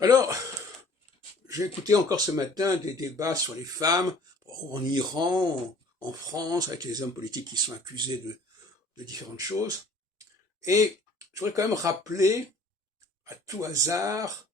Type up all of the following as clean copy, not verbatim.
Alors, j'ai écouté encore ce matin des débats sur les femmes en Iran, en France, avec les hommes politiques qui sont accusés de différentes choses. Et je voudrais quand même rappeler, à tout hasard,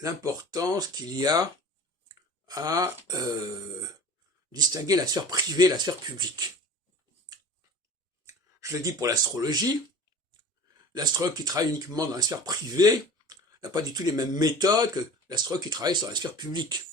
l'importance qu'il y a à distinguer la sphère privée et la sphère publique. Je l'ai dit pour l'astrologie. L'astrologue qui travaille uniquement dans la sphère privée n'a pas du tout les mêmes méthodes que l'astrologue qui travaille sur la sphère publique.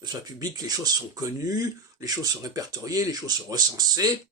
Dans la sphère publique, les choses sont connues, les choses sont répertoriées, les choses sont recensées.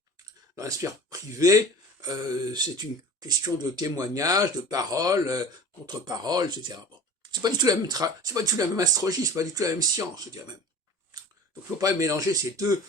Dans la sphère privée, c'est une question de témoignage, de paroles, contre-paroles, etc. Bon. C'est pas du tout la même c'est pas du tout la même astrologie, c'est pas du tout la même science, je dirais même. Donc il ne faut pas mélanger ces deux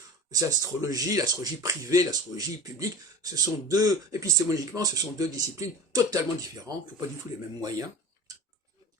astrologies, l'astrologie privée, l'astrologie publique. Ce sont deux, épistémologiquement, ce sont deux disciplines totalement différentes, qui n'ont pas du tout les mêmes moyens,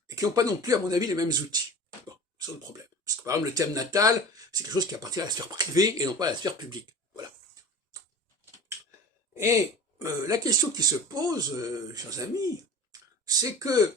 et qui n'ont pas non plus, à mon avis, les mêmes outils. Bon, c'est le problème. Parce que par exemple, le thème natal, c'est quelque chose qui appartient à la sphère privée et non pas à la sphère publique. Voilà. Et la question qui se pose, chers amis, c'est que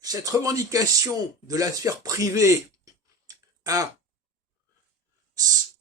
cette revendication de la sphère privée à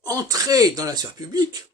entrer dans la sphère publique,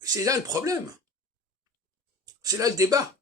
c'est là le problème. C'est là le débat.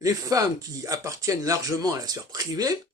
Les femmes qui appartiennent largement à la sphère privée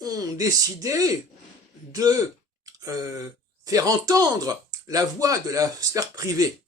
ont décidé de faire entendre la voix de la sphère privée.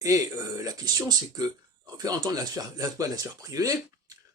Et la question, c'est que faire entendre la voix de la sphère privée,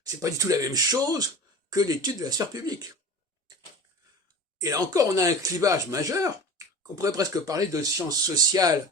c'est pas du tout la même chose que l'étude de la sphère publique. Et là encore, on a un clivage majeur, qu'on pourrait presque parler de sciences sociales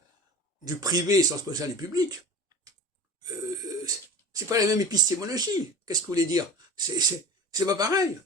du privé et sciences sociales du public. C'est pas la même épistémologie. Qu'est-ce que vous voulez dire? C'est pas pareil.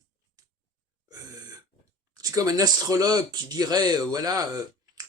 C'est comme un astrologue qui dirait, voilà,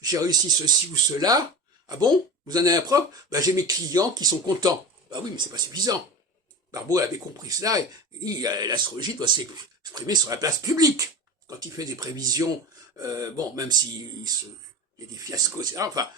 j'ai réussi ceci ou cela. Ah bon? Vous en avez la preuve? Ben, j'ai mes clients qui sont contents. Ben oui, mais c'est pas suffisant. Barbeau avait compris cela et l'astrologie doit s'exprimer sur la place publique. Quand il fait des prévisions, bon, même s'il y a des fiascos, etc., enfin,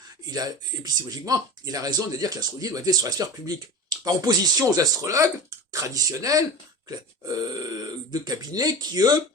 épistémologiquement, il a raison de dire que l'astrologie doit être sur la sphère publique. Par opposition aux astrologues traditionnels de cabinet qui, eux,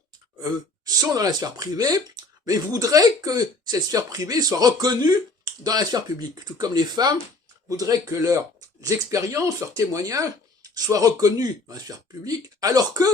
sont dans la sphère privée, mais voudraient que cette sphère privée soit reconnue dans la sphère publique. Tout comme les femmes voudraient que leurs expériences, leurs témoignages soient reconnus dans la sphère publique, alors que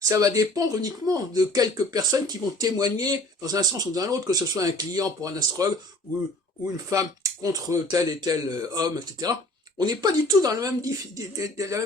ça va dépendre uniquement de quelques personnes qui vont témoigner dans un sens ou dans l'autre, que ce soit un client pour un astrologue ou une femme contre tel et tel homme, etc. On n'est pas du tout dans la même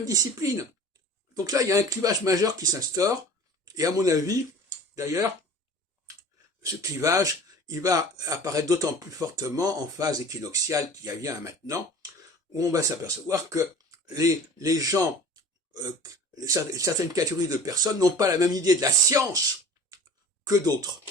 discipline. Donc là, il y a un clivage majeur qui s'instaure, et à mon avis, d'ailleurs, ce clivage, il va apparaître d'autant plus fortement en phase équinoxiale qui vient maintenant, où on va s'apercevoir que les gens, certaines catégories de personnes n'ont pas la même idée de la science que d'autres.